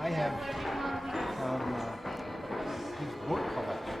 I have his book collection.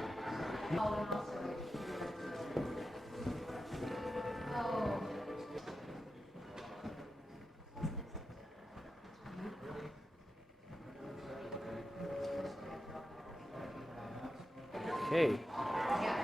Okay,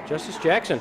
Justice Jackson.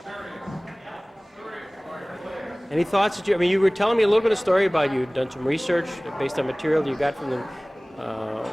Any thoughts that you were telling me a little bit of story about you'd done some research based on material you got from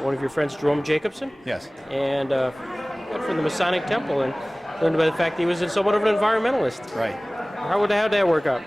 one of your friends, Jerome Jacobson? Yes. And from the Masonic Temple, and learned about the fact that he was somewhat of an environmentalist. Right. How'd that work out?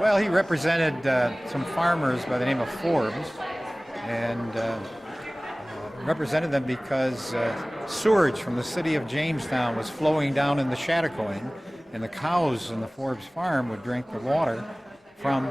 Well, he represented some farmers by the name of Forbes, and represented them because sewage from the city of Jamestown was flowing down in the Chautauqua, and the cows in the Forbes farm would drink the water from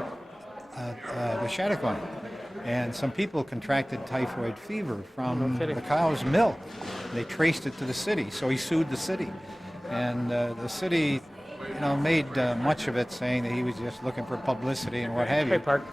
the Chautauqua. And some people contracted typhoid fever from the cow's milk. They traced it to the city, so he sued the city. And the city, made much of it, saying that he was just looking for publicity and what have you. Hey, Park.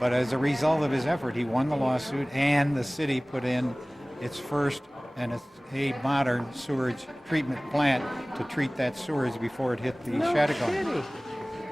But as a result of his effort, he won the lawsuit, and the city put in its first and a modern sewage treatment plant to treat that sewage before it hit the Chautauqua. Kidding.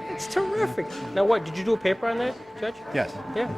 It's terrific. Now, what did you do a paper on that, Judge? Yes. Yeah.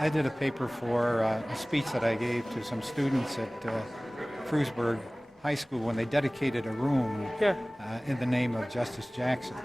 I did a paper for a speech that I gave to some students at Frewsburg High School when they dedicated a room in the name of Justice Jackson.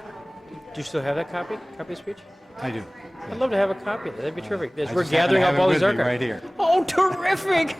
Do you still have that copy of speech? I do. I'd love to have a copy of that. That'd be terrific. As I we're just happen to gathering have up it all with these me archives. right here. Oh, terrific!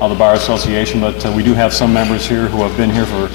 Of the Bar Association, but we do have some members here who have been here for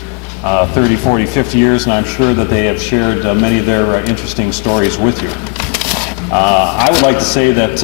30, 40, 50 years, and I'm sure that they have shared many of their interesting stories with you. I would like to say that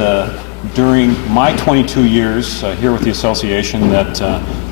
during my 22 years here with the association, that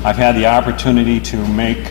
I've had the opportunity to make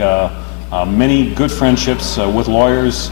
many good friendships with lawyers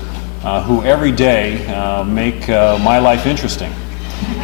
who every day make my life interesting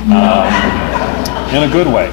in a good way.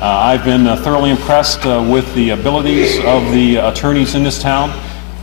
I've been thoroughly impressed with the abilities of the attorneys in this town,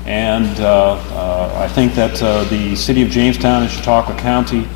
and I think that the City of Jamestown and Chautauqua County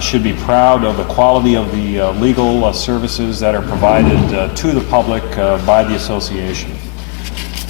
should be proud of the quality of the legal services that are provided to the public by the association.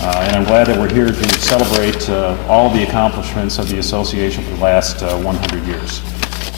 And I'm glad that we're here to celebrate all of the accomplishments of the association for the last 100 years.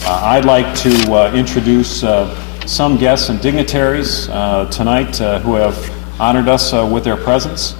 I'd like to introduce some guests and dignitaries tonight who have honored us with their presence.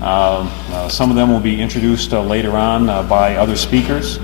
Some of them will be introduced later on by other speakers.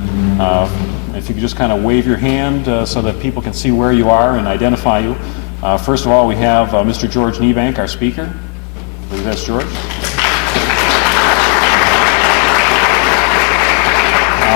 If you could just kind of wave your hand so that people can see where you are and identify you. First of all, we have Mr. George Niebank, our speaker. I believe that's George.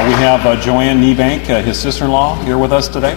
We have Joanne Niebank, his sister-in-law, here with us today.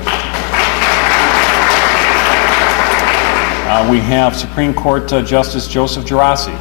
We have Supreme Court Justice Joseph Gerasi.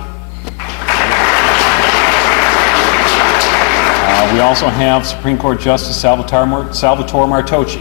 We also have Supreme Court Justice Salvatore Martocci.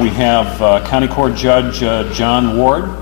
We have County Court Judge John Ward.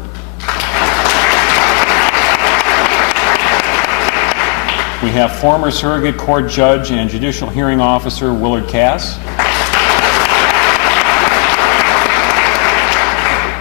We have former Surrogate Court Judge and Judicial Hearing Officer Willard Cass.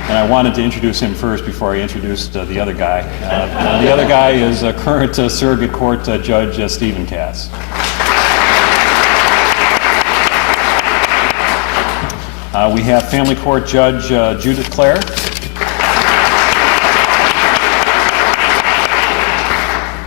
And I wanted to introduce him first before I introduced the other guy. The other guy is current Surrogate Court Judge Stephen Cass. We have Family Court Judge Judith Clare.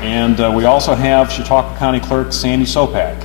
And we also have Chautauqua County Clerk Sandy Sopak.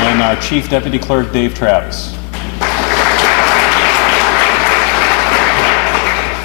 And our Chief Deputy Clerk Dave Travis.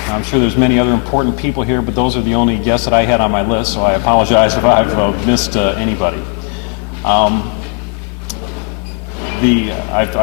I'm sure there's many other important people here, but those are the only guests that I had on my list, so I apologize if I've missed anybody. I've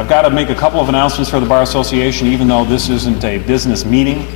got to make a couple of announcements for the Bar Association, even though this isn't a business meeting.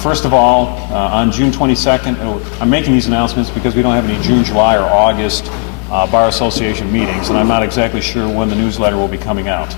First of all, on June 22nd, I'm making these announcements because we don't have any June, July, or August Bar Association meetings, and I'm not exactly sure when the newsletter will be coming out.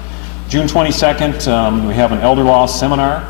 June 22nd, we have an elder law seminar,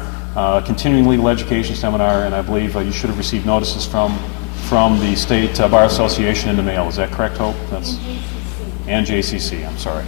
continuing legal education seminar, and I believe you should have received notices from the State Bar Association in the mail. Is that correct, Hope? And JCC, I'm sorry.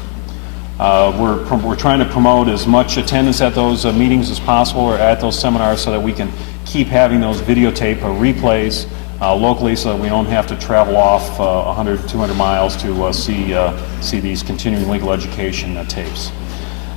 We're trying to promote as much attendance at those meetings as possible or at those seminars so that we can keep having those videotape replays locally so that we don't have to travel off 100, 200 miles to see these continuing legal education tapes.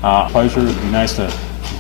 Pleasure. It'd be nice to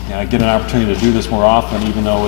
get an opportunity to do this more often, even though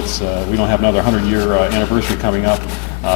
we don't have another 100-year anniversary coming up.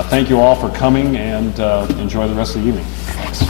Thank you all for coming, and enjoy the rest of the evening. Thanks.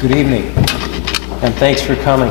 Good evening, and thanks for coming.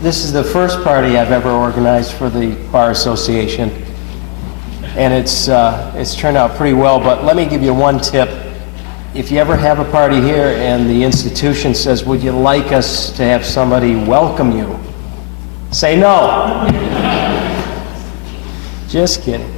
This is the first party I've ever organized for the Bar Association, and it's turned out pretty well, but let me give you one tip. If you ever have a party here and the institution says, would you like us to have somebody welcome you? Say no. Just kidding.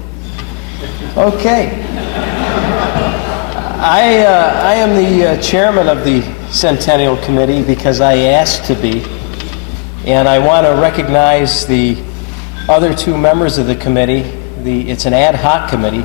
Okay. I am the chairman of the Centennial Committee because I asked to be, and I want to recognize the other two members of the committee. It's an ad hoc committee.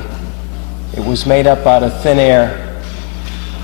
It was made up out of thin air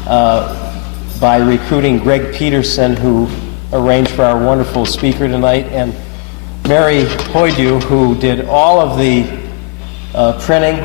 by recruiting Greg Peterson, who arranged for our wonderful speaker tonight, and Mary Hoydu, who did all of the printing,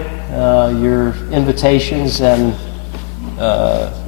your invitations and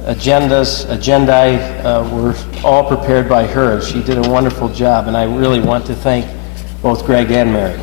agendae were all prepared by her. She did a wonderful job, and I really want to thank both Greg and Mary.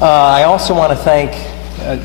I also want to thank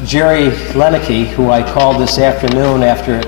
Jerry Leneke, who I called this afternoon after it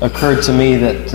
occurred to me that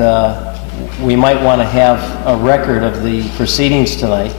we might want to have a record of the proceedings tonight.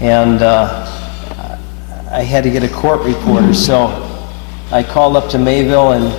And I had to get a court reporter, so I called up to Mayville, and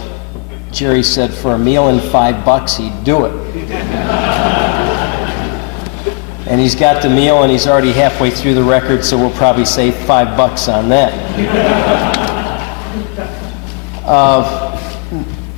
Jerry said for a meal and $5 he'd do it. And he's got the meal, and he's already halfway through the record, so we'll probably save $5 on that.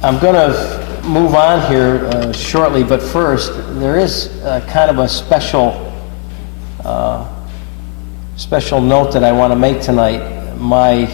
I'm going to move on here shortly, but first, there is kind of a special note that I want to make tonight. My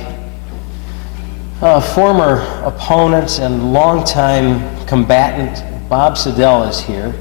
former opponent and longtime combatant, Bob Siddell, is here.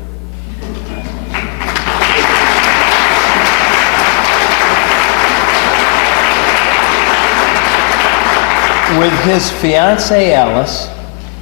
With his fiancée Alice,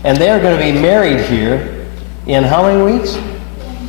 and they are going to be married here in how many weeks? In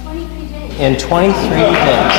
23 days. In 23 days.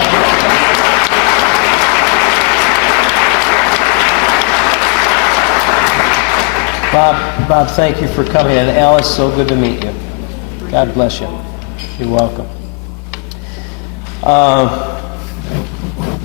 Bob, thank you for coming, and Alice, so good to meet you. God bless you. You're welcome.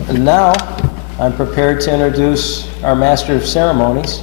And now, I'm prepared to introduce our Master of Ceremonies,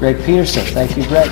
Greg Peterson. Thank you, Greg.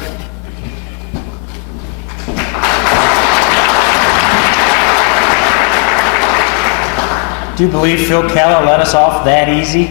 Do you believe Phil Keller let us off that easy?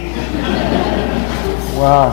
Wow.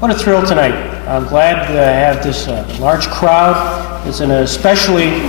What a thrill tonight. I'm glad to have this large crowd. It's an especially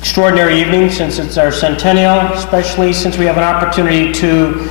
extraordinary evening since it's our centennial, especially since we have an opportunity to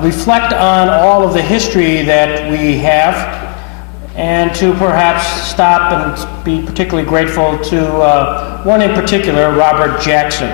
reflect on all of the history that we have, and to perhaps stop and be particularly grateful to one in particular, Robert Jackson.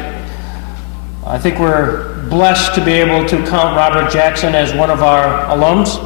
I think we're blessed to be able to count Robert Jackson as one of our alums,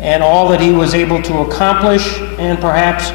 and all that he was able to accomplish, and perhaps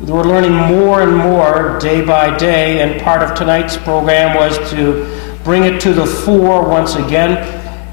we're learning more and more day by day, and part of tonight's program was to bring it to the fore once again.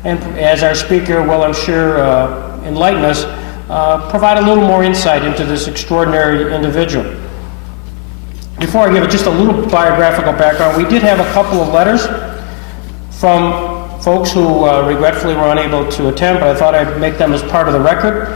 And as our speaker will, I'm sure, enlighten us, provide a little more insight into this extraordinary individual. Before I give it just a little biographical background, we did have a couple of letters from folks who regretfully were unable to attend, but I thought I'd make them as part of the record.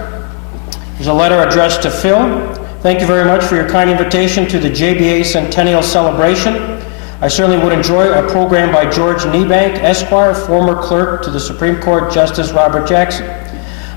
There's a letter addressed to Phil. Thank you very much for your kind invitation to the JBA Centennial Celebration. I certainly would enjoy a program by George Niebank, Esquire, former clerk to the Supreme Court Justice Robert Jackson.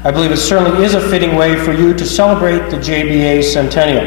I believe it certainly is a fitting way for you to celebrate the JBA Centennial.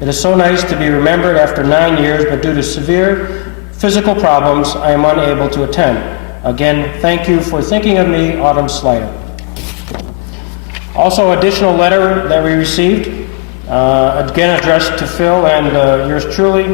It is so nice to be remembered after 9 years, but due to severe physical problems, I am unable to attend. Again, thank you for thinking of me, Autumn Slider. Also, additional letter that we received, again addressed to Phil and yours truly.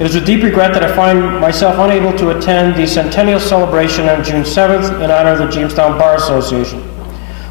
It is with deep regret that I find myself unable to attend the Centennial celebration on June 7th in honor of the Jamestown Bar Association.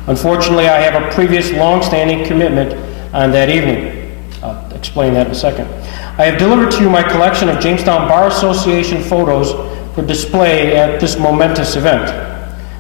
Unfortunately, I have a previous long-standing commitment on that evening. I'll explain that in a second. I have delivered to you my collection of Jamestown Bar Association photos for display at this momentous event.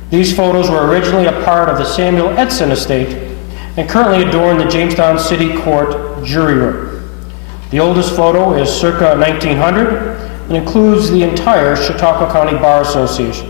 These photos were originally a part of the Samuel Edson estate and currently adorn the Jamestown City Court jury room. The oldest photo is circa 1900 and includes the entire Chautauqua County Bar Association,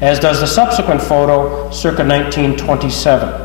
as does the subsequent photo circa 1927.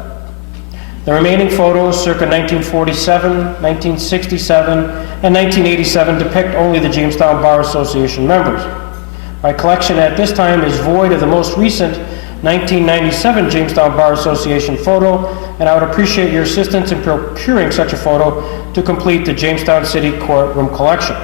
The remaining photos circa 1947, 1967, and 1987 depict only the Jamestown Bar Association members. My collection at this time is void of the most recent 1997 Jamestown Bar Association photo, and I would appreciate your assistance in procuring such a photo to complete the Jamestown City Courtroom collection.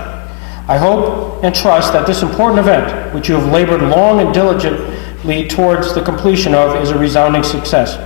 I hope and trust that this important event, which you have labored long and diligently towards the completion of, is a resounding success.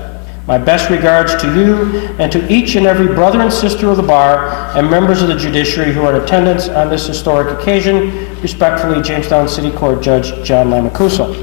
My best regards to you and to each and every brother and sister of the bar and members of the judiciary who are in attendance on this historic occasion. Respectfully, Jamestown City Court Judge John Lamacuso.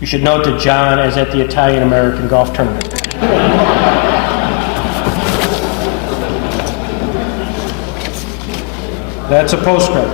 You should note that John is at the Italian-American golf tournament. That's a postscript.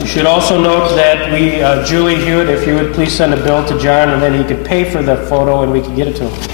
You should also note that Julie Hewitt, if you would please send a bill to John, and then he could pay for the photo and we could get it to him.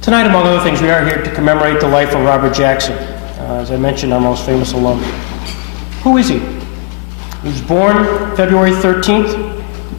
Tonight, among other things, we are here to commemorate the life of Robert Jackson. As I mentioned, our most famous alum. Who is he? He was born February 13th,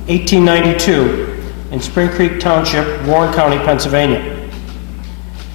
1892, in Spring Creek Township, Warren County, Pennsylvania.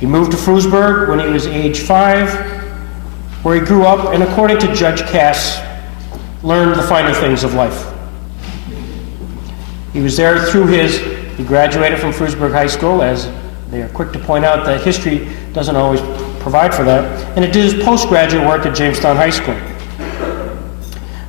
He moved to Frewsburg when he was age 5, where he grew up and, according to Judge Cass, learned the finer things of life. He was there he graduated from Frewsburg High School, as they are quick to point out that history doesn't always provide for that, and he did his postgraduate work at Jamestown High School.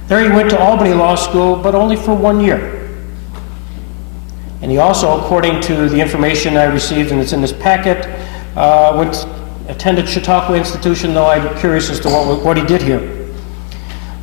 There he went to Albany Law School, but only for 1 year. And he also, according to the information I received, and it's in this packet, attended Chautauqua Institution, though I'm curious as to what he did here.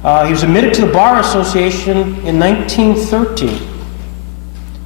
He was admitted to the Bar Association in 1913.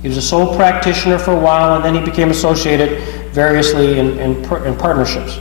He was a sole practitioner for a while, and then he became associated variously in partnerships.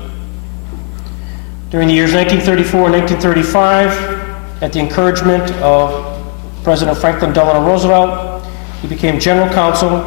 During the years 1934 and 1935, at the encouragement of President Franklin Delano Roosevelt, he became general counsel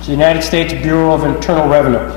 to the United States Bureau of Internal Revenue.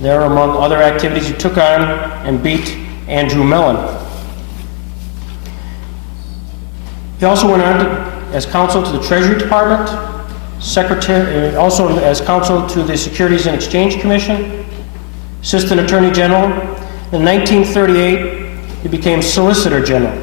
There, among other activities, he took on and beat Andrew Mellon. He also went on as counsel to the Treasury Department, also as counsel to the Securities and Exchange Commission, Assistant Attorney General. In 1938, he became Solicitor General,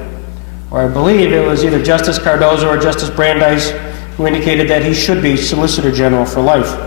or I believe it was either Justice Cardozo or Justice Brandeis who indicated that he should be Solicitor General for life.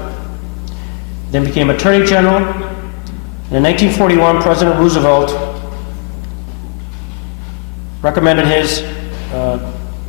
Then became Attorney General. In 1941, President Roosevelt recommended his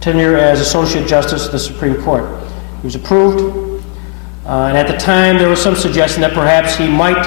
tenure as Associate Justice of the Supreme Court. He was approved, and at the time there was some suggestion that perhaps he might,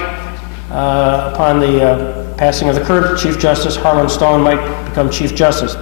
upon the passing of the current Chief Justice, Harlan Stone, might become Chief Justice.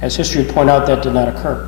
As history would point out, that did not occur.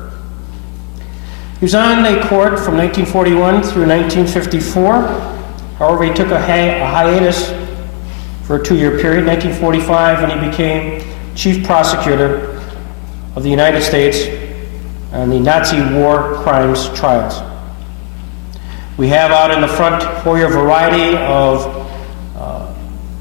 He was on the court from 1941 through 1954. However, he took a hiatus for a 2-year period, 1945, when he became Chief Prosecutor of the United States on the Nazi war crimes trials. We have out in the front foyer a variety of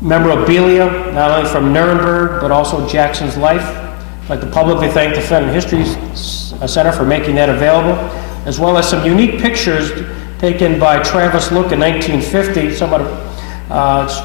memorabilia, not only from Nuremberg, but also Jackson's life. I'd like to publicly thank the Fenton History Center for making that available, as well as some unique pictures taken by Travis Look in 1950, somewhat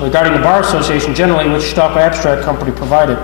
regarding the Bar Association generally, which Chautauqua Abstract Company provided.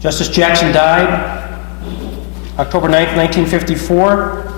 Justice Jackson died October 9th, 1954.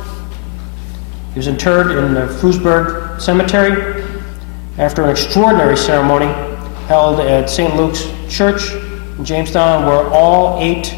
He was interred in the Frewsburg Cemetery after an extraordinary ceremony held at St. Luke's Church in Jamestown, where all 8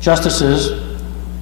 justices,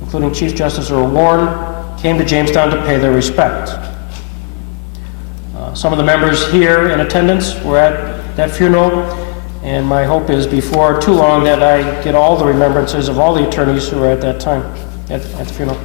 including Chief Justice Earl Warren, came to Jamestown to pay their respects. Some of the members here in attendance were at that funeral, and my hope is before too long that I get all the remembrances of all the attorneys who were at that time, at the funeral.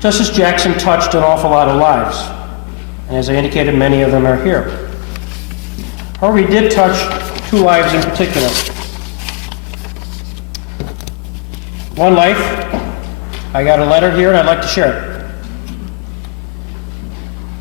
Justice Jackson touched an awful lot of lives, and as I indicated, many of them are here. However, he did touch 2 lives in particular. One life, I got a letter here and I'd like to share it.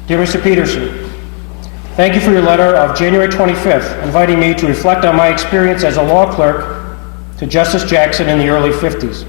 Dear Mr. Peterson, thank you for your letter of January 25th, inviting me to reflect on my experience as a law clerk to Justice Jackson in the early 50s.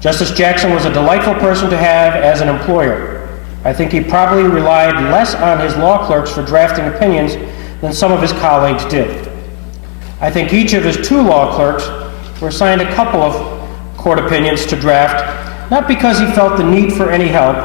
Justice Jackson was a delightful person to have as an employer. I think he probably relied less on his law clerks for drafting opinions than some of his colleagues did. I think each of his 2 law clerks were assigned a couple of court opinions to draft, not because he felt the need for any help,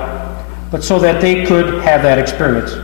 but so that they could have that experience.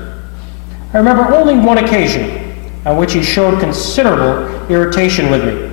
I remember only one occasion on which he showed considerable irritation with me,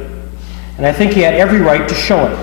and I think he had every right to show it.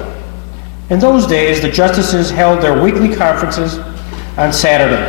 In those days, the justices held their weekly conferences on Saturday,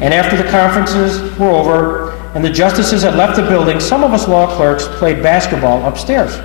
and after the conferences were over and the justices had left the building, some of us law clerks played basketball upstairs.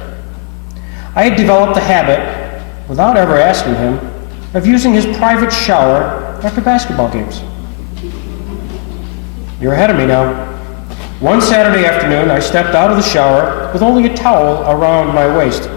I had developed the habit, without ever asking him, of using his private shower after basketball games. You're ahead of me now. One Saturday afternoon, I stepped out of the shower with only a towel around my waist,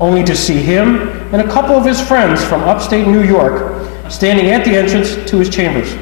only to see him and a couple of his friends from upstate New York standing at the entrance to his chambers.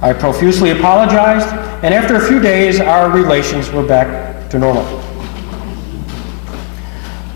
I profusely apologized, and after a few days, our relations were back to normal.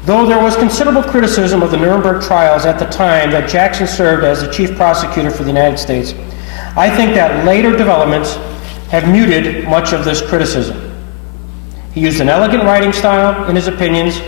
Though there was considerable criticism of the Nuremberg trials at the time that Jackson served as the chief prosecutor for the United States, I think that later developments have muted much of this criticism. He used an elegant writing style in his opinions,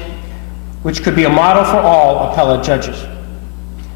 which could be a model for all appellate judges.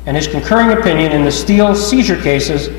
And his concurring opinion in the Steele seizure cases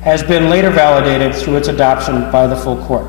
has been later validated through its adoption by the full court.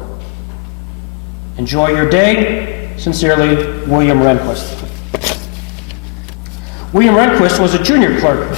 Enjoy your day. Sincerely, William Rehnquist. William Rehnquist was a junior clerk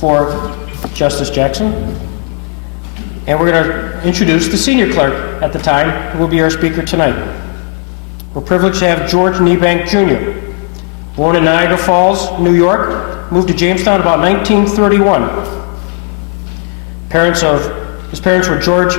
for Justice Jackson, and we're going to introduce the senior clerk at the time, who will be our speaker tonight. We're privileged to have George Niebank Jr., born in Niagara Falls, New York, moved to Jamestown about 1931. His parents were George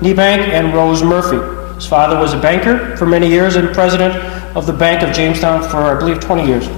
Niebank and Rose Murphy. His father was a banker for many years and president of the Bank of Jamestown for, I believe, 20 years.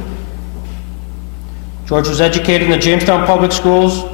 George was educated in the Jamestown public schools,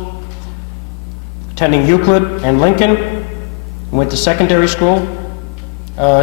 attending Euclid and Lincoln, and went to secondary school.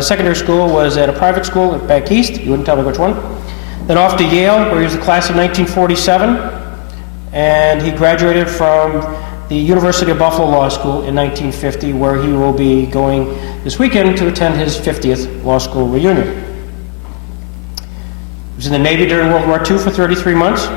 Secondary school was at a private school back east. You wouldn't tell me which one. Then off to Yale, where he was the class of 1947, and he graduated from the University of Buffalo Law School in 1950, where he will be going this weekend to attend his 50th law school reunion. He was in the Navy during World War II for 33 months.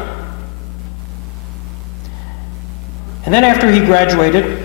And then after he graduated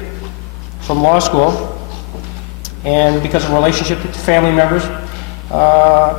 from law school, and because of relationship with family members,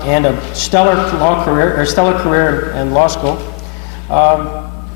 and a stellar career in law school,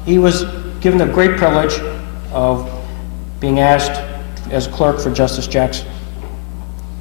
he was given the great privilege of being asked as clerk for Justice Jackson.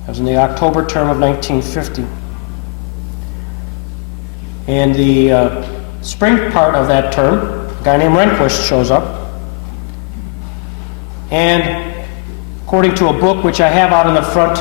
That was in the October term of 1950. In the spring part of that term, a guy named Rehnquist shows up, and according to a book which I have out in the front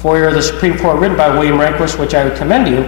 foyer of the Supreme Court written by William Rehnquist, which I would commend to you,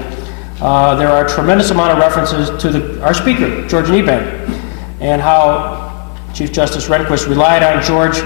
there are a tremendous amount of references to our speaker, George Niebank, and how Chief Justice Rehnquist relied on George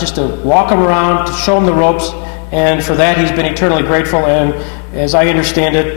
just to walk him around, to show him the ropes, and for that he's been eternally grateful. And as I understand it,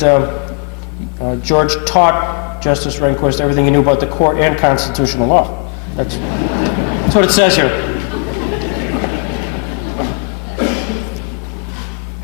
George taught Justice Rehnquist everything he knew about the court and constitutional law. That's what it says here.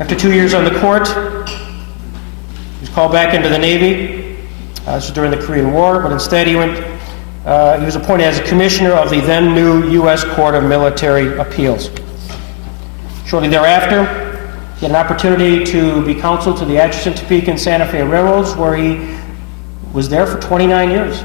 After 2 years on the court, he was called back into the Navy. This was during the Korean War, but instead he was appointed as a commissioner of the then new U.S. Court of Military Appeals. Shortly thereafter, He had an opportunity to be counsel to the Atchison, Topeka, and Santa Fe Railroads, where he was there for 29 years,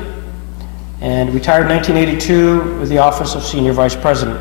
and retired in 1982 with the office of Senior Vice President.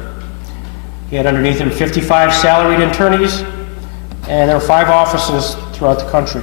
He had underneath him 55 salaried attorneys, and there were 5 offices throughout the country.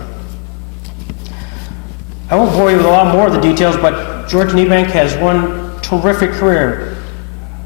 I won't bore you with a lot more of the details, but George Niebank has one terrific career.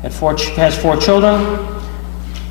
Has 4 children,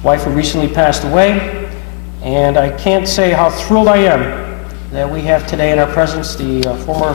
wife who recently passed away, and I can't say how thrilled I am that we have today in our presence the former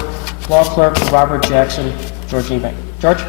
law clerk of Robert Jackson, George Niebank. George?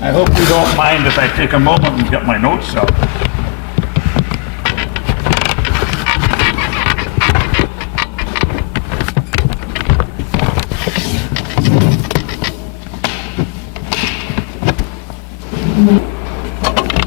I hope you don't mind if I take a moment and get my notes out.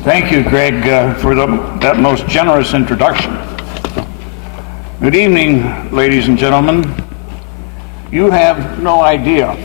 Thank you, Greg, for that most generous introduction. Good evening, ladies and gentlemen. You have no idea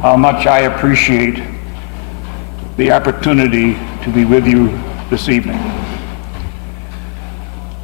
how much I appreciate the opportunity to be with you this evening.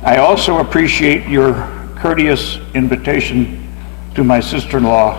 I also appreciate your courteous invitation to my sister-in-law,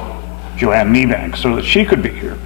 Joanne Niebank, so that she could be here.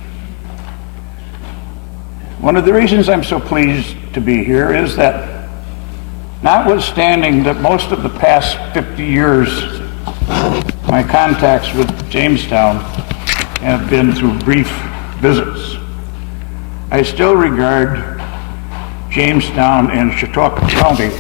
One of the reasons I'm so pleased to be here is that, notwithstanding that most of the past 50 years, my contacts with Jamestown have been through brief visits, I still regard Jamestown and Chautauqua County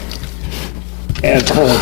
as home.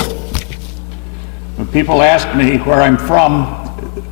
When people ask me where I'm from,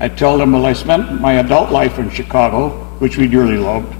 I tell them, well, I spent my adult life in Chicago, which we dearly loved,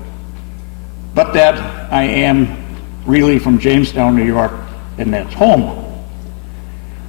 but that I am really from Jamestown, New York, and that's home.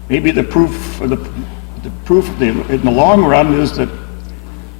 Maybe the proof in the long run is that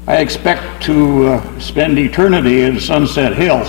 I expect to spend eternity in Sunset Hill,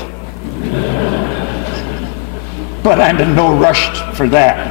but I'm in no rush for that.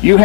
You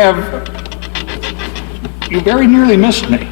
very nearly missed me.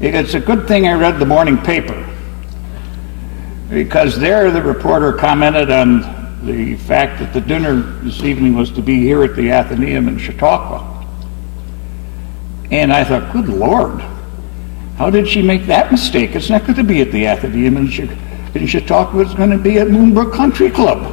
It's a good thing I read the morning paper, because there the reporter commented on the fact that the dinner this evening was to be here at the Athenaeum in Chautauqua. And I thought, good Lord, how did she make that mistake? It's not going to be at the Athenaeum in Chautauqua, it's going to be at Moonbrook Country Club.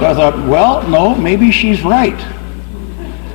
So I thought, well, no, maybe she's right.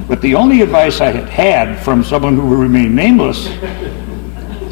But the only advice I had from someone who will remain nameless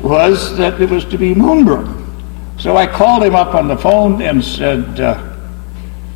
was that it was to be Moonbrook. So I called him up on the phone and said,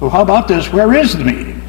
well, how about this? Where is the meeting?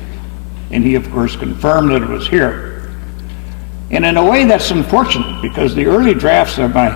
And he, of course, confirmed that it was here. And in a way, that's unfortunate, because the early parts of my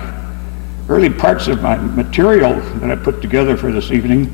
material that I put together for this evening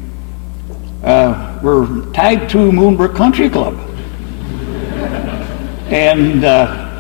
were tied to Moonbrook Country Club. And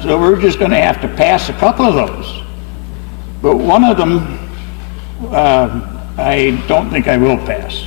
so we're just going to have to pass a couple of those. But one of them, I don't think I will pass.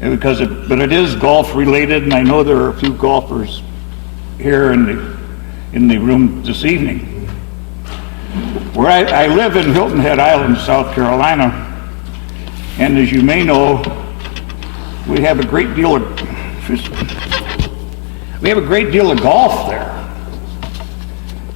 But it is golf related, and I know there are a few golfers here in the room this evening. Where I live in Hilton Head Island, South Carolina, and as you may know, we have a great deal of golf there.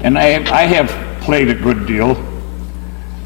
And I have played a good deal,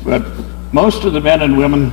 but most of the men and women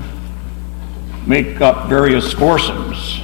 make up various foursomes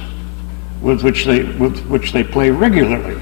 with which they play regularly.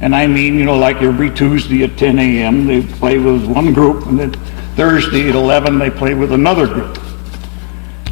And I mean, like every Tuesday at 10 a.m. they play with one group, and then Thursday at 11 they play with another group.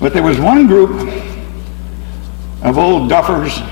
But there was one group of old duffers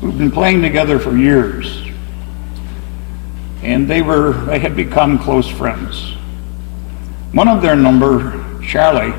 who've been playing together for years, and they had become close friends. One of their number, Charlie,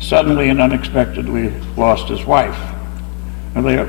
suddenly and unexpectedly lost his wife. And they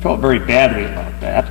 felt very badly about that,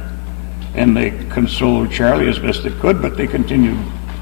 and they consoled Charlie as best they could, but they continued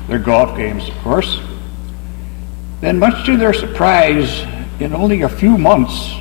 their golf games, of course. Then, much to their surprise, in only a few months,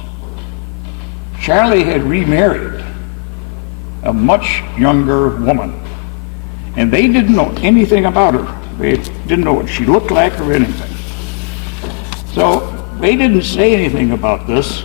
Charlie had remarried a much younger woman. And they didn't know anything about her. They didn't know what she looked like or anything. So they didn't say anything about this,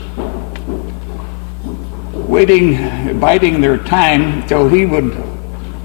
biding their time till he would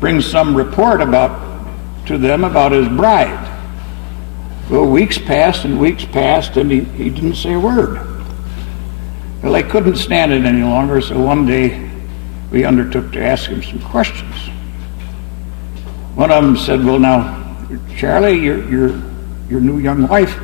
bring some report to them about his bride. Well, weeks passed and he didn't say a word. Well, they couldn't stand it any longer, so one day we undertook to ask him some questions. One of them said, well, now, Charlie, your new young wife,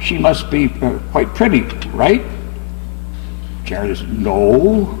she must be quite pretty, right? Charlie said, no.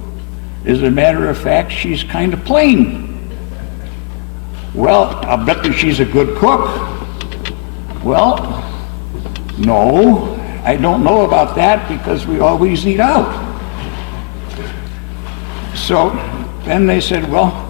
As a matter of fact, she's kind of plain. Well, I'll bet that she's a good cook. Well, no, I don't know about that because we always eat out. So then they said, well,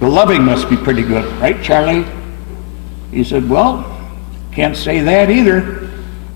the loving must be pretty good, right, Charlie? He said, well, can't say that either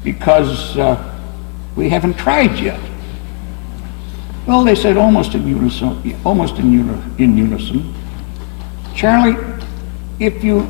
because we haven't tried yet. Well, they said almost in unison, Charlie, if your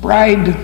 bride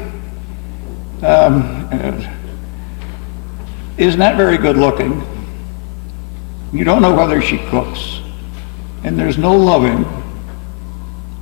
is not very good looking, you don't know whether she cooks, and there's no loving,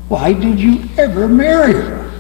why did you ever marry her?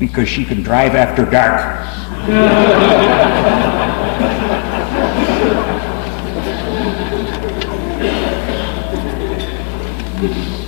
Because she can drive after dark.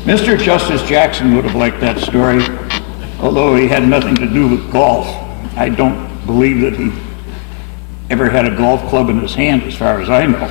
Mr. Justice Jackson would have liked that story, although he had nothing to do with golf. I don't believe that he ever had a golf club in his hand, as far as I know.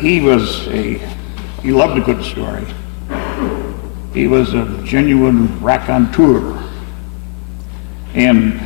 He loved a good story. He was a genuine raconteur and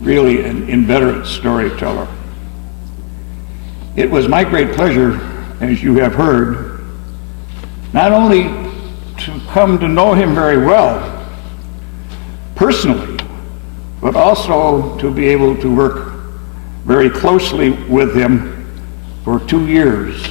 really an inveterate storyteller. It was my great pleasure, as you have heard, not only to come to know him very well personally, but also to be able to work very closely with him for 2 years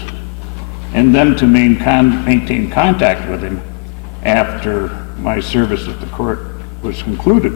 and then to maintain contact with him after my service at the court was concluded.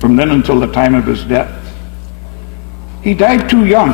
From then until the time of his death. He died too young,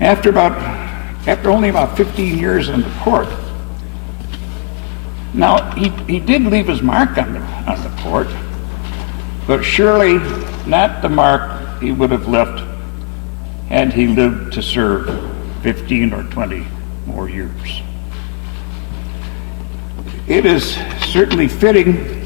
after only about 15 years in the court. Now, he did leave his mark on the court, but surely not the mark he would have left had he lived to serve 15 or 20 more years. It is certainly fitting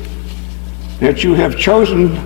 that you have chosen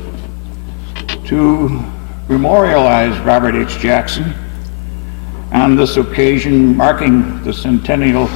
to memorialize Robert H. Jackson on this occasion marking the centennial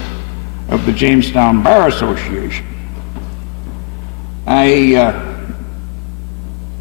of the Jamestown Bar Association.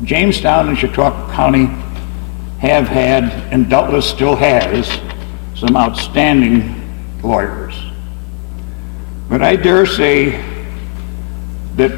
Jamestown and Chautauqua County have had, and doubtless still has, some outstanding lawyers. But I dare say that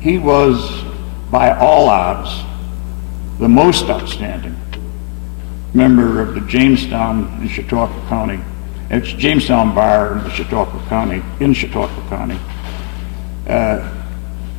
he was, by all odds, the most outstanding member of the Jamestown and Chautauqua County, Jamestown Bar in Chautauqua County,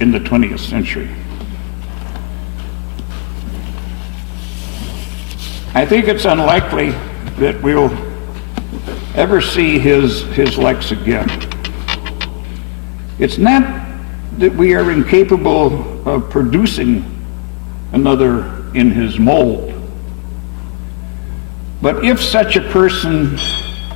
in the 20th century. I think it's unlikely that we'll ever see his likes again. It's not that we are incapable of producing another in his mold. But if such a person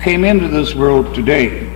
came into this world today,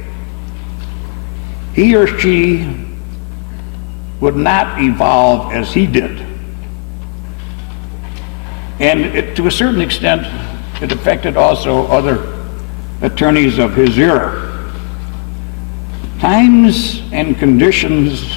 he or she would not evolve as he did. And to a certain extent, it affected also other attorneys of his era. Times and conditions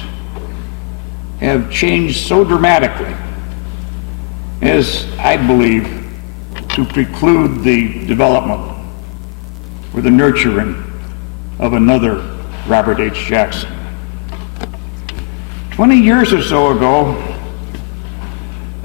have changed so dramatically as, I believe, to preclude the development or the nurturing of another Robert H. Jackson. 20 years or so ago,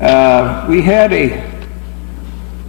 we had a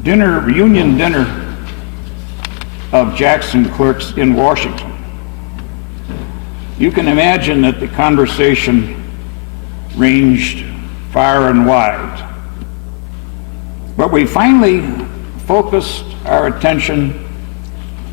reunion dinner of Jackson clerks in Washington. You can imagine that the conversation ranged far and wide. But we finally focused our attention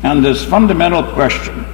on this fundamental question: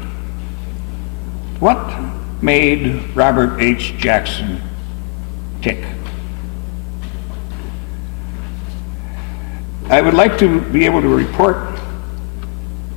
what made Robert H. Jackson tick? I would like to be able to report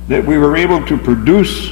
that we were able to produce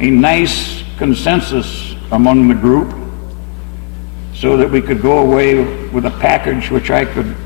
a nice consensus among the group so that we could go away with a package which I could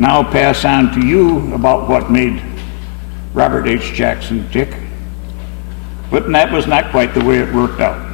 now pass on to you about what made Robert H. Jackson tick. But that was not quite the way it worked out.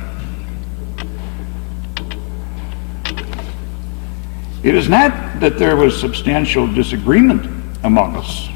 It is not that there was substantial disagreement among us.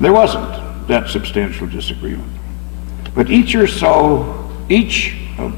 There wasn't that substantial disagreement. But each of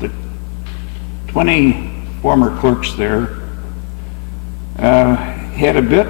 the 20 former clerks there had a bit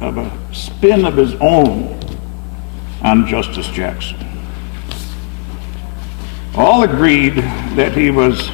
of a spin of his own on Justice Jackson. All agreed that he was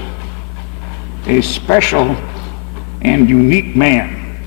a special and unique man,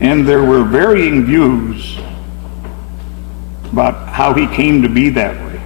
and there were varying views about how he came to be that way.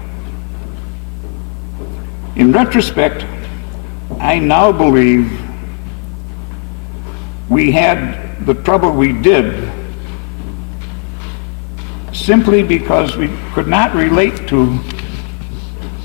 In retrospect, I now believe we had the trouble we did simply because we could not relate to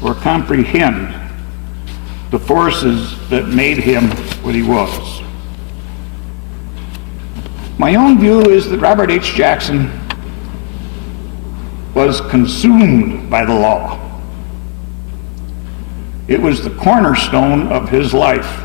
or comprehend the forces that made him what he was. My own view is that Robert H. Jackson was consumed by the law. It was the cornerstone of his life.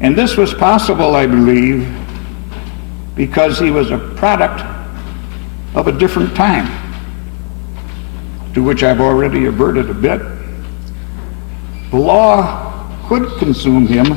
And this was possible, I believe, because he was a product of a different time, to which I've already adverted a bit. The law could consume him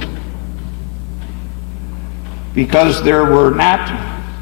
because there were not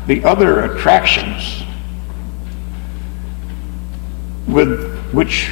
the other attractions with which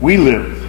we live.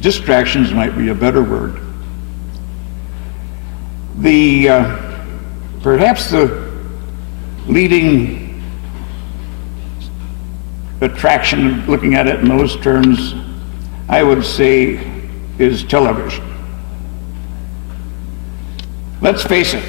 Distractions might be a better word. Perhaps the leading attraction, looking at it in those terms, I would say, is television. Let's face it,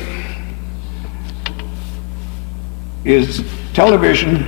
is television,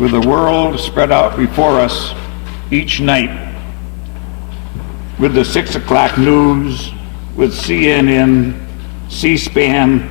with the world spread out before us each night, with the 6 o'clock news, with CNN, C-SPAN,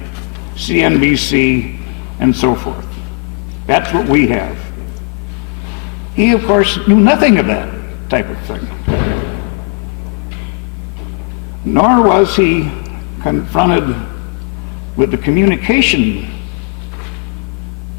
CNBC, and so forth. That's what we have. He, of course, knew nothing of that type of thing. Nor was he confronted with the communication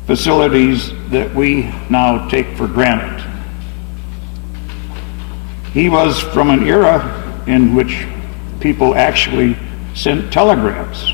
facilities that we now take for granted. He was from an era in which people actually sent telegrams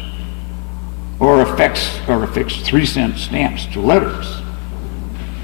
or affixed 3-cent stamps to letters.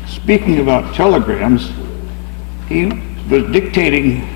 Speaking about telegrams, he was dictating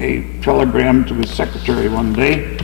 a telegram to his secretary one day.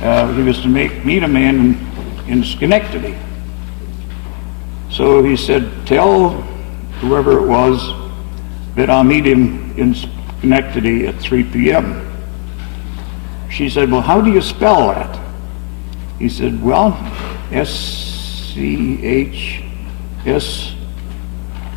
He was to meet a man in Schenectady. So he said, tell whoever it was that I'll meet him in Schenectady at 3 p.m. She said, well, how do you spell that? He said, well, S-C-H-S,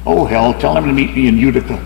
oh hell, tell him to meet me in Utica.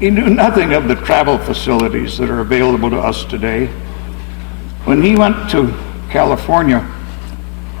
He knew nothing of the travel facilities that are available to us today. When he went to California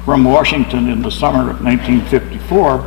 from Washington in the summer of 1954,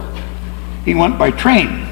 he went by train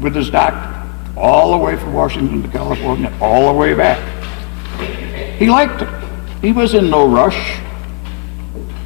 with his doctor all the way from Washington to California, all the way back. He liked it. He was in no rush.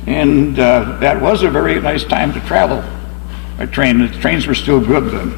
And that was a very nice time to travel by train. The trains were still good then.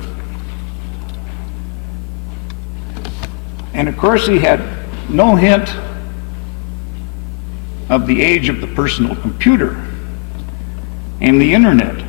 And of course, he had no hint of the age of the personal computer and the internet.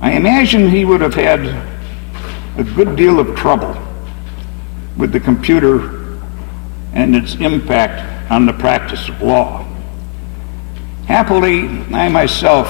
I imagine he would have had a good deal of trouble with the computer and its impact on the practice of law. Happily, I myself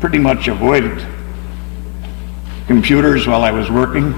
pretty much avoided computers while I was working,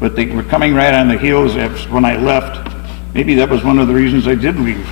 but they were coming right on the heels when I left. Maybe that was one of the reasons I did leave.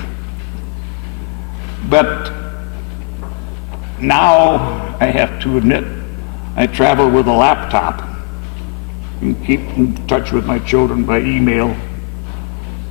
But now I have to admit, I travel with a laptop and keep in touch with my children by email,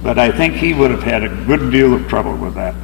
but I think he would have had a good deal of trouble with that.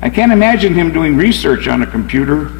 I can't imagine him doing research on a computer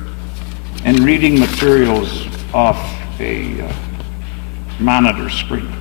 and reading materials off a monitor screen.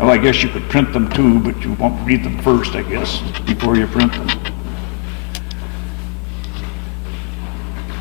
Oh, I guess you could print them too, but you won't read them first, I guess, before you print them.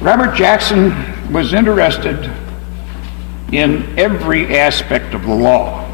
Robert Jackson was interested in every aspect of the law,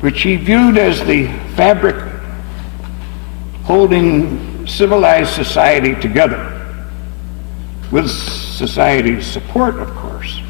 which he viewed as the fabric holding civilized society together, with society's support, of course.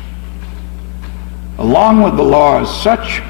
Along with the law as such,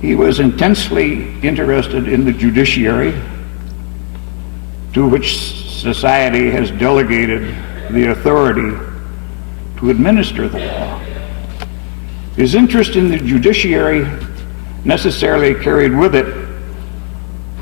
he was intensely interested in the judiciary, to which society has delegated the authority to administer the law. His interest in the judiciary necessarily carried with it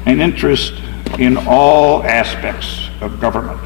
an interest in all aspects of government.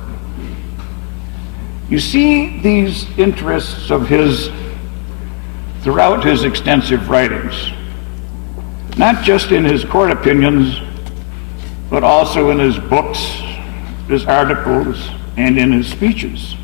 You see these interests of his throughout his extensive writings, not just in his court opinions, but also in his books, his articles, and in his speeches.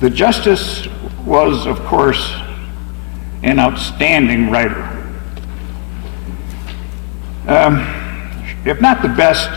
The Justice was, of course, an outstanding writer. If not the best,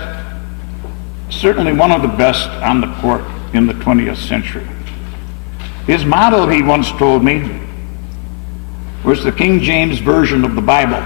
certainly one of the best on the court in the 20th century. His model, he once told me, was the King James Version of the Bible.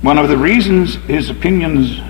One of the reasons his opinions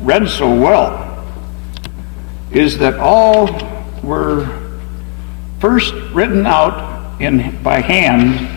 read so well is that all were first written out by hand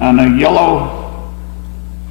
on a yellow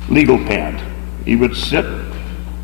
legal pad. He would sit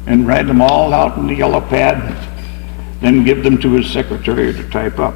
and write them all out in the yellow pad, then give them to his secretary to type up.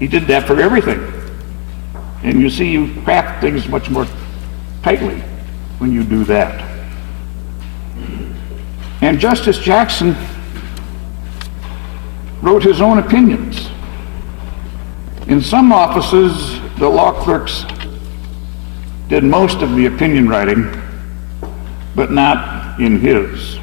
He did that for everything. And you see, you craft things much more tightly when you do that. And Justice Jackson wrote his own opinions. In some offices, the law clerks did most of the opinion writing, but not in his.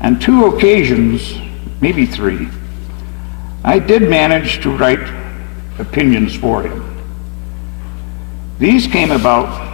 On 2 occasions, maybe 3, I did manage to write opinions for him. These came about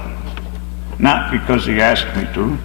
not because he asked me to,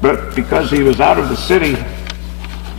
but because he was out of the city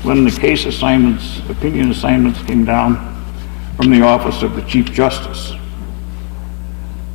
when the case assignments, opinion assignments came down from the office of the Chief Justice.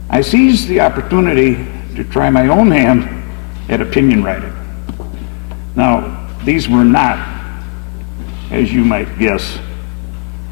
I seized the opportunity to try my own hand at opinion writing. Now, these were not, as you might guess,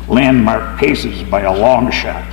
landmark cases by a long shot.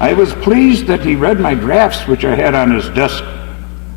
I was pleased that he read my drafts, which I had on his desk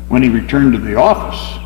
when he returned to the office.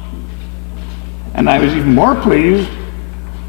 And I was even more pleased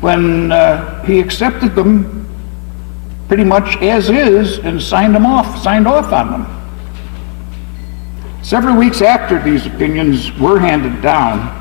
when he accepted them pretty much as is and signed off on them. Several weeks after these opinions were handed down,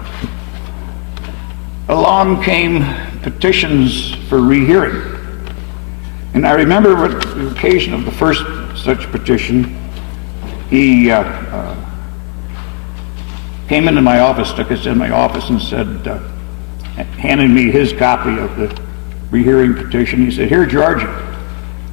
along came petitions for rehearing. And I remember what the occasion of the first such petition, he came into my office, took us in my office and said, handed me his copy of the rehearing petition. He said, "Here, George,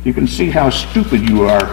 you can see how stupid you are."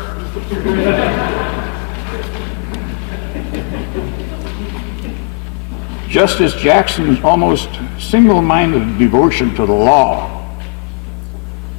Justice Jackson's almost single-minded devotion to the law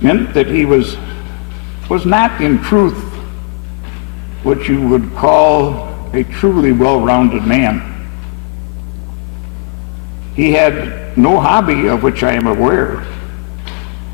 meant that he was not in truth what you would call a truly well-rounded man. He had no hobby of which I am aware,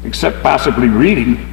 except possibly reading.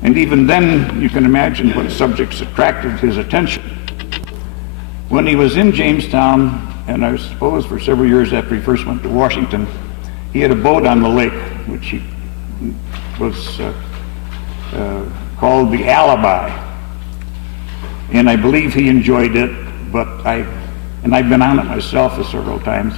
And even then, you can imagine what subjects attracted his attention. When he was in Jamestown, and I suppose for several years after he first went to Washington, he had a boat on the lake, which he was called the Alibi. And I believe he enjoyed it, but I've been on it myself several times.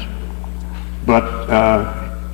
But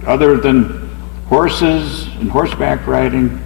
other than horses and horseback riding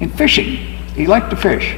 and fishing, he liked to fish.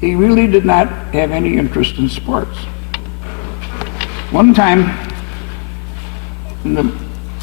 He really did not have any interest in sports. One time in the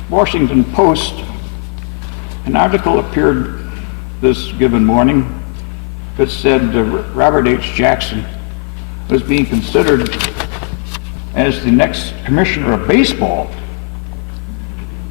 Washington Post, an article appeared this given morning that said Robert H. Jackson was being considered as the next commissioner of baseball.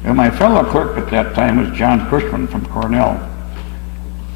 And my fellow clerk at that time was John Cushman from Cornell.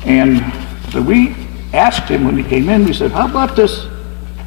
And so we asked him when he came in, we said, how about this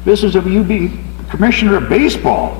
business of you being commissioner of baseball?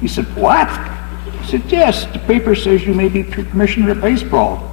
He said, what? He said, yes, the paper says you may be commissioner of baseball.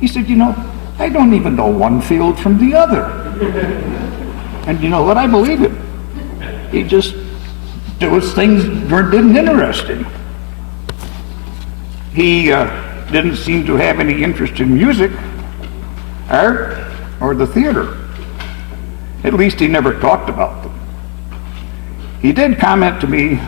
He said, you know, I don't even know one field from the other. And you know what? I believe it. He just, those things didn't interest him. He didn't seem to have any interest in music, art, or the theater. At least he never talked about them. He did comment to me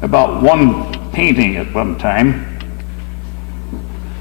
about one painting at one time.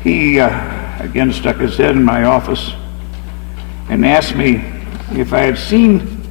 He again stuck his head in my office and asked me if I had seen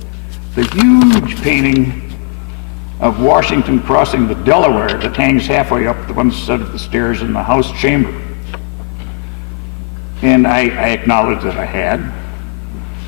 the huge painting of Washington crossing the Delaware that hangs halfway up the one set of the stairs in the House chamber. And I acknowledged that I had.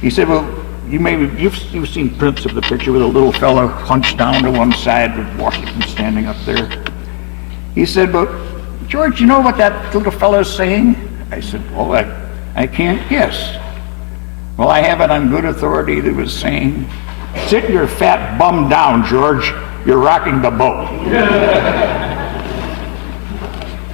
He said, well, you've seen prints of the picture with a little fellow hunched down to one side with Washington standing up there. He said, but George, you know what that little fellow's saying? I said, well, I can't guess. Well, I have it on good authority that was saying, sit your fat bum down, George. You're rocking the boat.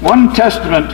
One testament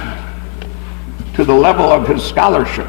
to the level of his scholarship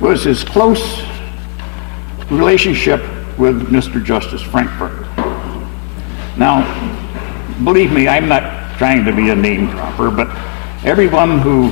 was his close relationship with Mr. Justice Frankfurter. Now, believe me, I'm not trying to be a name dropper, but everyone who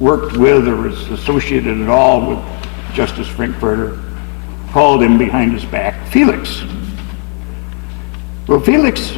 worked with or was associated at all with Justice Frankfurter called him behind his back Felix. Well, Felix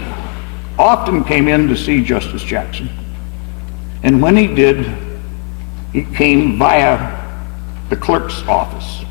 often came in to see Justice Jackson, and when he did, he came via the clerk's office.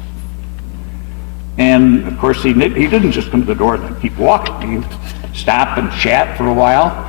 And of course, he didn't just come to the door and then keep walking. He'd stop and chat for a while.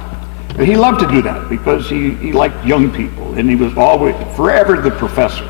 But he loved to do that because he liked young people, and he was always, forever the professor.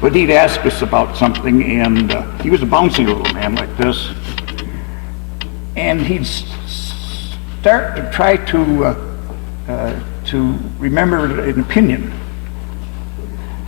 But he'd ask us about something, and he was a bouncy little man like this. And he'd start to try to remember an opinion.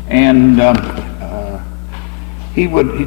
And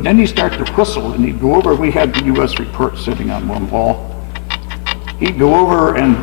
then he'd start to whistle, and he'd go over. We had the U.S. report sitting on one wall. He'd go over and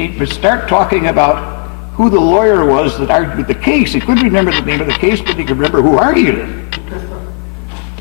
he'd start talking about who the lawyer was that argued the case. He couldn't remember the name of the case, but he could remember who argued it.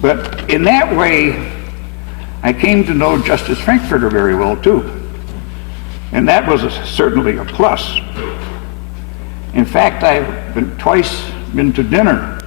But in that way, I came to know Justice Frankfurter very well too, and that was certainly a plus. In fact, I've twice been to dinner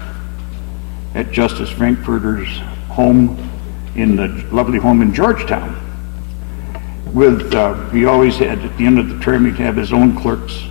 at Justice Frankfurter's home, in the lovely home in Georgetown. He always had, at the end of the term, he'd have his own clerks.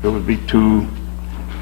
There would be two,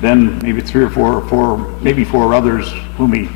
then maybe three or four, maybe four others whom he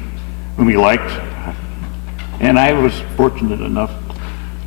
liked. And I was fortunate enough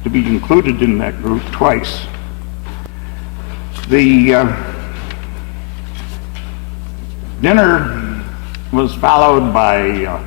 to be included in that group twice. The dinner was followed by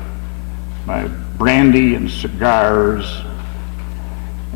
brandy and cigars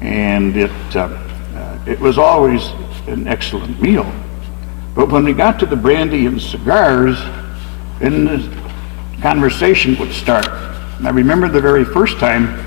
and it was always an excellent meal. But when we got to the brandy and cigars, then the conversation would start. And I remember the very first time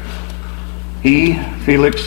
Felix,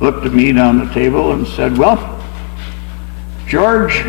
looked at me down the table and said, "Well, George,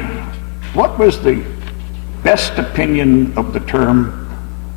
what was the best opinion of the term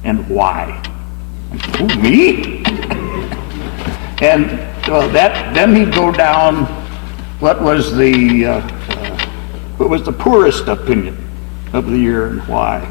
and why?" I said, "Who, me?" And well, then he'd go down, what was the poorest opinion of the year and why?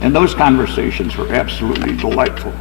And those conversations were absolutely delightful.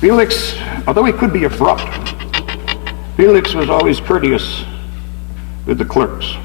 Felix, although he could be abrupt, Felix was always courteous with the clerks.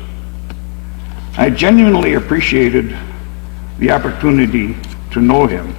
I genuinely appreciated the opportunity to know him.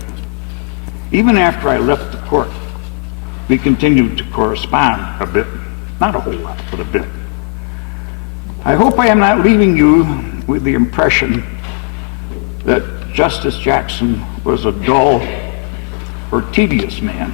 Even after I left the court, we continued to correspond a bit, not a whole lot, but a bit. I hope I am not leaving you with the impression that Justice Jackson was a dull or tedious man.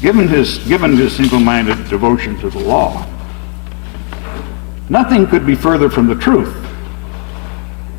Given his single-minded devotion to the law, nothing could be further from the truth.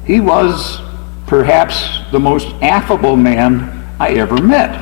He was perhaps the most affable man I ever met.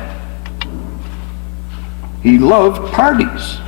He loved parties,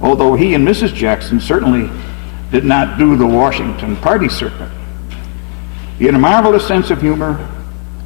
although he and Mrs. Jackson certainly did not do the Washington party circuit. He had a marvelous sense of humor,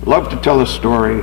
loved to tell a story,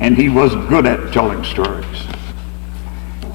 and he was good at telling stories.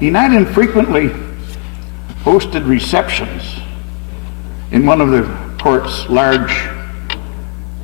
He not infrequently hosted receptions in one of the court's large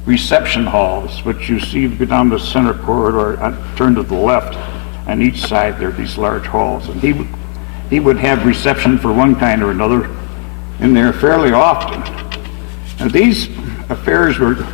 reception halls, which you see go down the center corridor, turn to the left. On each side there are these large halls, and he would have reception for one kind or another in there fairly often. Now, these affairs were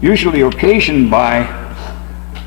usually occasioned by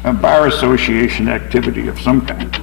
a bar association activity of some kind.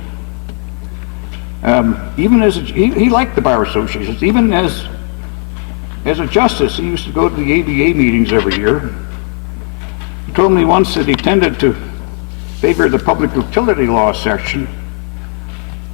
He liked the bar associations. Even as a justice, he used to go to the ABA meetings every year. He told me once that he tended to favor the public utility law section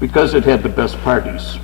because it had the best parties.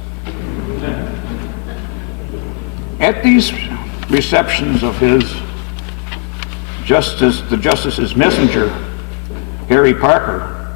At these receptions of his, the justice's messenger, Harry Parker,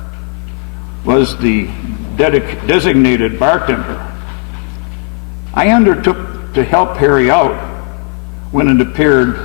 was the designated bartender. I undertook to help Harry out when it appeared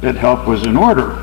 that help was in order.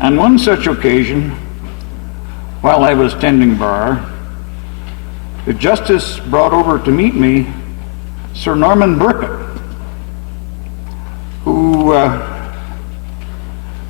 On one such occasion, while I was tending bar, the justice brought over to meet me Sir Norman Burkitt, who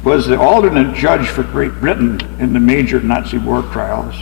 was the alternate judge for Great Britain in the major Nazi war trials,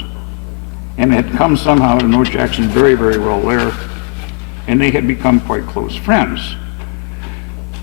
and had come somehow to know Jackson very, very well there, and they had become quite close friends.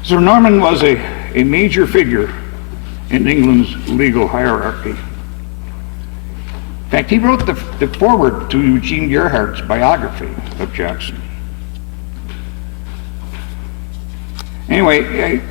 Sir Norman was a major figure in England's legal hierarchy. In fact, he wrote the foreword to Eugene Gerhardt's biography of Jackson. Anyway,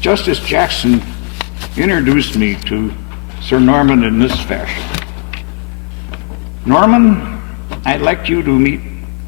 Justice Jackson introduced me to Sir Norman in this fashion. "Norman, I'd like you to meet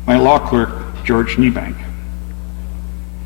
my law clerk, George Niebank.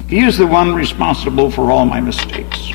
He is the one responsible for all my mistakes."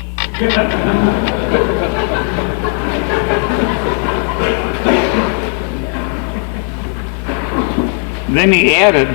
Then he added,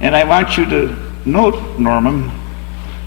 "And I want you to note, Norman,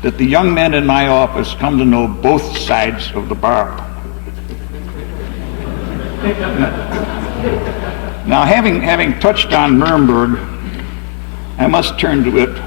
that the young men in my office come to know both sides of the bar." Now, having touched on Nuremberg, I must turn to it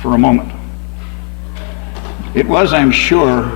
for a moment. It was, I'm sure,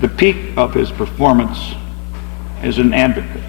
the peak of his performance as an advocate.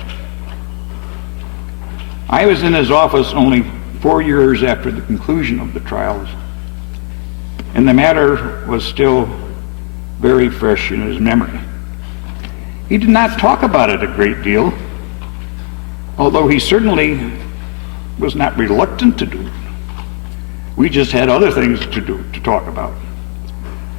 I was in his office only 4 years after the conclusion of the trials, and the matter was still very fresh in his memory. He did not talk about it a great deal, although he certainly was not reluctant to do it. We just had other things to talk about.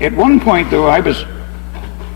At one point, though, I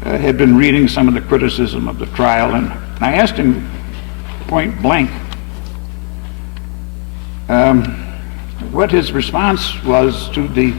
had been reading some of the criticism of the trial, and I asked him point blank. What his response was to the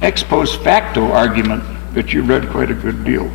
ex post facto argument that you read quite a good deal.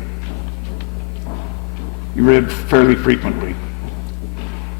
You read fairly frequently.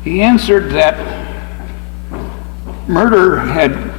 He answered that murder had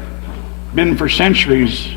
been for centuries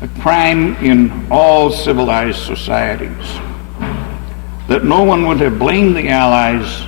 a crime in all civilized societies, that no one would have blamed the Allies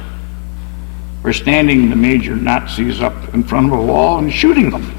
for standing the major Nazis up in front of a wall and shooting them.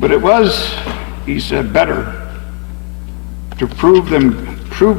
But it was, he said, better to prove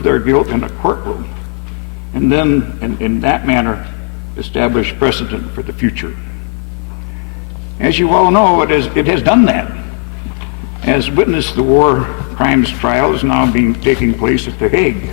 their guilt in a courtroom, and then in that manner establish precedent for the future. As you all know, it has done that. As witness, the war crimes trial is now taking place at The Hague.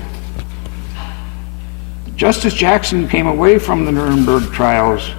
Justice Jackson came away from the Nuremberg trials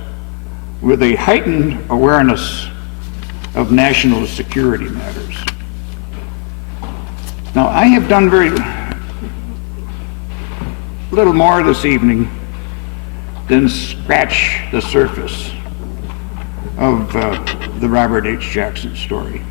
with a heightened awareness of national security matters. Now, I have done very little more this evening than scratch the surface of the Robert H. Jackson story.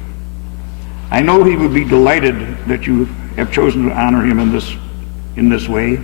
I know he would be delighted that you have chosen to honor him in this way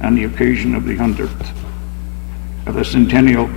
on the occasion of the 100th of the Centennial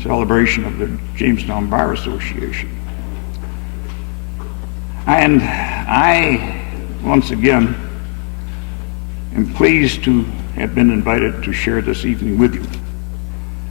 celebration of the Jamestown Bar Association. And I, once again, am pleased to have been invited to share this evening with you.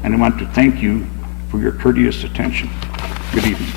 And I want to thank you for your courteous attention. Good evening.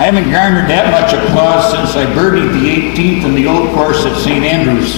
I haven't garnered that much applause since I birdied the 18th in the old course at St. Andrews.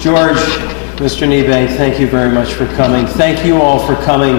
George, Mr. Niebank, thank you very much for coming. Thank you all for coming.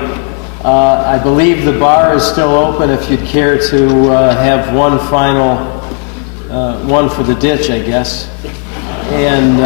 I believe the bar is still open if you'd care to have one final, one for the ditch, I guess. And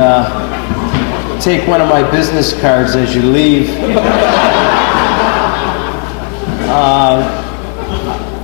take one of my business cards as you leave.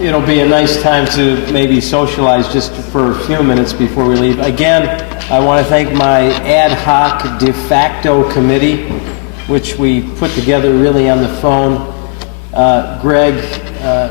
It'll be a nice time to maybe socialize just for a few minutes before we leave. Again, I want to thank my ad hoc de facto committee, which we put together really on the phone. Greg,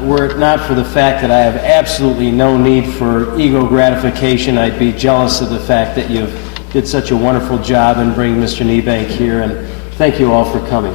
were it not for the fact that I have absolutely no need for ego gratification, I'd be jealous of the fact that you did such a wonderful job in bringing Mr. Niebank here, and thank you all for coming.